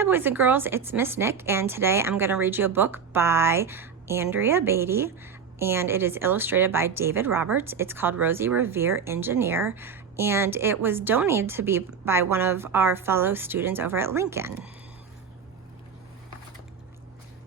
Hi boys and girls, it's Miss Nick, and today I'm going to read you a book by Andrea Beaty, and it is illustrated by David Roberts. It's called Rosie, Revere, Engineer, and it was donated to me by one of our fellow students over at Lincoln.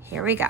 Here we go.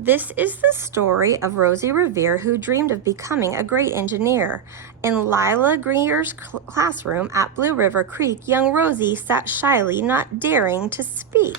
This is the story of Rosie Revere, who dreamed of becoming a great engineer. In Lila Greer's classroom at Blue River Creek, young Rosie sat shyly, not daring to speak.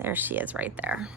There she is right there.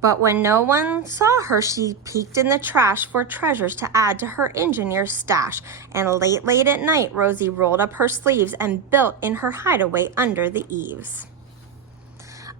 But when no one saw her, she peeked in the trash for treasures to add to her engineer's stash. And late at night, Rosie rolled up her sleeves and built in her hideaway under the eaves.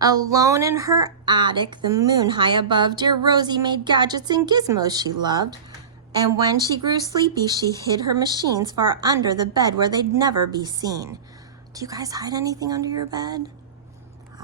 Alone in her attic, the moon high above, dear Rosie made gadgets and gizmos she loved. And when she grew sleepy, she hid her machines far under the bed where they'd never be seen. Do you guys hide anything under your bed?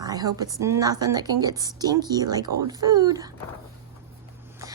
I hope it's nothing that can get stinky like old food.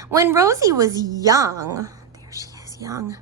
When Rosie was young, there she is young,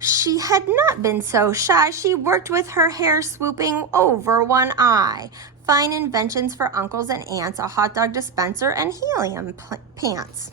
she had not been so shy. She worked with her hair swooping over one eye. Fine inventions for uncles and aunts, a hot dog dispenser, and helium pants.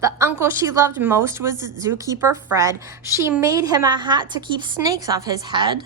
The uncle she loved most was zookeeper Fred. She made him a hat to keep snakes off his head.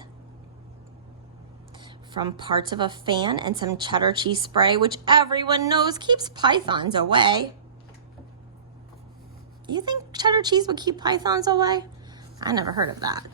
From parts of a fan and some cheddar cheese spray, which everyone knows keeps pythons away. You think cheddar cheese would keep pythons away? I never heard of that.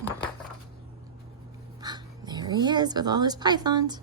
There he is with all his pythons.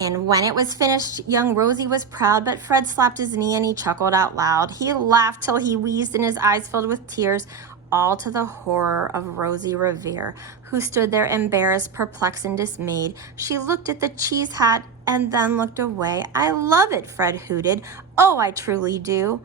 And when it was finished, young Rosie was proud, but Fred slapped his knee and he chuckled out loud. He laughed till he wheezed and his eyes filled with tears, all to the horror of Rosie Revere, who stood there embarrassed, perplexed, and dismayed. She looked at the cheese hat and then looked away. I love it, Fred hooted. Oh, I truly do.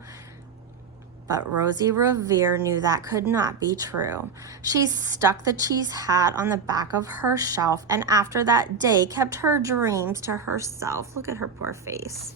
But Rosie Revere knew that could not be true. She stuck the cheese hat on the back of her shelf, and after that day kept her dreams to herself. Look at her poor face.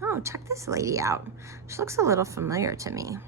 Oh, check this lady out. She looks a little familiar to me.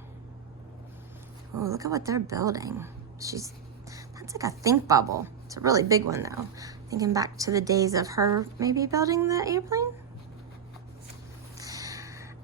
Oh, look at what they're building. That's like a think bubble. It's a really big one though. Thinking back to the days of her maybe building the airplane.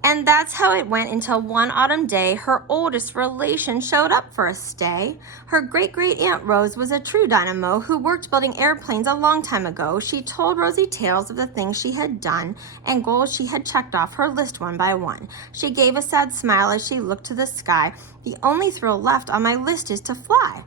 And that's how it went until one autumn day, her oldest relation showed up for a stay. Her great-great-aunt Rose was a true dynamo who worked building airplanes a long time ago. She told Rosie tales of the things she had done and goals she had checked off her list one by one. She gave a sad smile as she looked to the sky. The only thrill left on my list is to fly.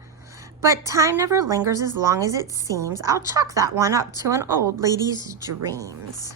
But time never lingers as long as it seems. I'll chalk that one up to an old lady's dreams.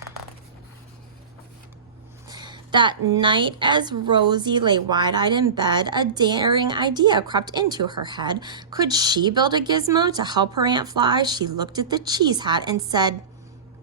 That night, as Rosie lay wide-eyed in bed, a daring idea crept into her head. Could she build a gizmo to help her aunt fly? She looked at the cheese hat and said,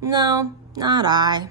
"No, not I."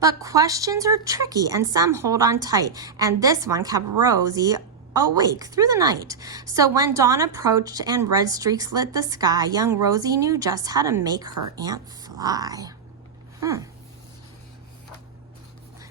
But questions are tricky and some hold on tight, and this one kept Rosie awake through the night. So when dawn approached and red streaks lit the sky, young Rosie knew just how to make her aunt fly.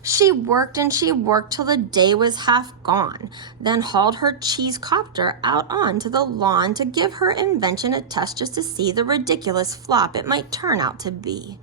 She worked and she worked till the day was half gone, then hauled her cheese copter out onto the lawn to give her invention a test just to see the ridiculous flop it might turn out to be.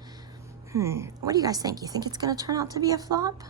What do you guys think? You think it's going to turn out to be a flop?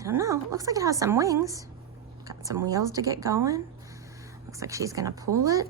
I don't know. It looks like it has some wings. Got some wheels to get going. Looks like she's going to pull it.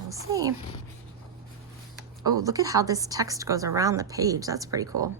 We'll see. Oh, look at how this text goes around the page. That's pretty cool.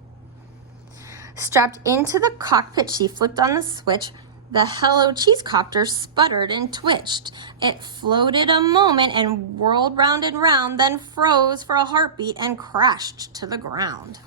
Strapped into the cockpit, she flipped on the switch. The Hello Cheese Copter sputtered and twitched. It floated a moment and whirled round and round, then froze for a heartbeat and crashed to the ground.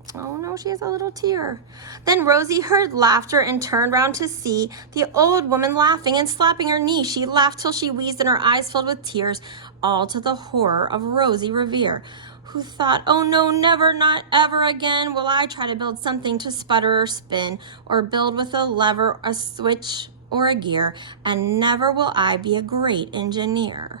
Oh no, she has a little tear. Then Rosie heard laughter and turned round to see the old woman laughing and slapping her knee. She laughed till she wheezed and her eyes filled with tears, all to the horror of Rosie Revere, who thought, oh no, never, not ever again will I try to build something to sputter or spin, or build with a lever, a switch, or a gear, and never will I be a great engineer.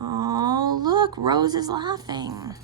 Oh, look, Rose is laughing.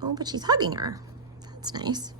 Oh, but she's hugging her. That's nice.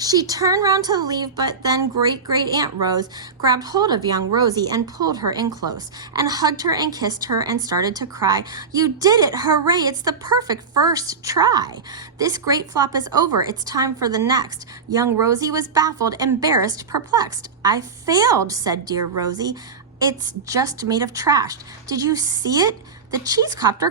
She turned round to leave, but then Great-Great-Aunt Rose grabbed hold of young Rosie and pulled her in close, and hugged her and kissed her and started to cry. You did it! Hooray! It's the perfect first try! This great flop is over. It's time for the next. Young Rosie was baffled, embarrassed, perplexed. I failed, said dear Rosie. It's just made of trash. Did you see it? The cheese copter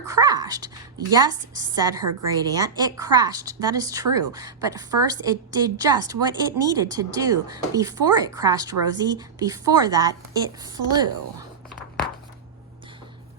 crashed. Yes, said her great aunt, it crashed. That is true. But first it did just what it needed to do. Before it crashed, Rosie, before that, it flew.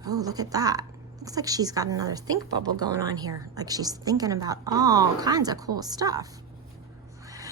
Oh, look at that. Looks like she's got another think bubble going on here. Like she's thinking about all kinds of cool stuff.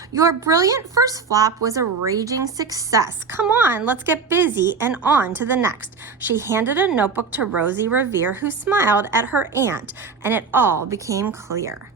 Your brilliant first flop was a raging success. Come on, let's get busy and on to the next. She handed a notebook to Rosie Revere, who smiled at her aunt, and it all became clear.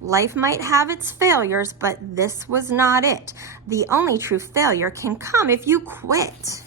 Life might have its failures, but this was not it. The only true failure can come if you quit.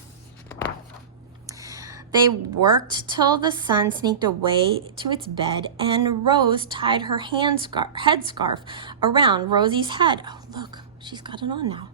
They worked till the sun sneaked away to its bed, and Rose tied her headscarf around Rosie's head. Oh, look, she's got it on now.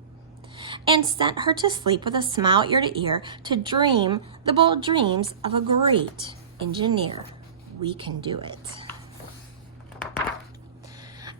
And sent her to sleep with a smile ear to ear to dream the bold dreams of a great engineer. We can do it.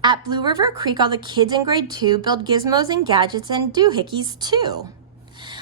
At Blue River Creek, all the kids in grade 2 build gizmos and gadgets and doohickeys too.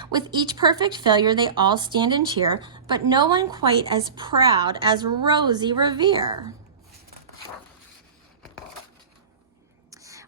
With each perfect failure, they all stand and cheer, but no one quite as proud as Rosie Revere.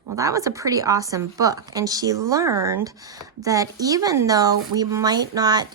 Well, that was a pretty awesome book, and she learned that even though we might not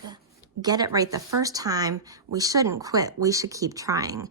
get it right the first time, we shouldn't quit. We should keep trying.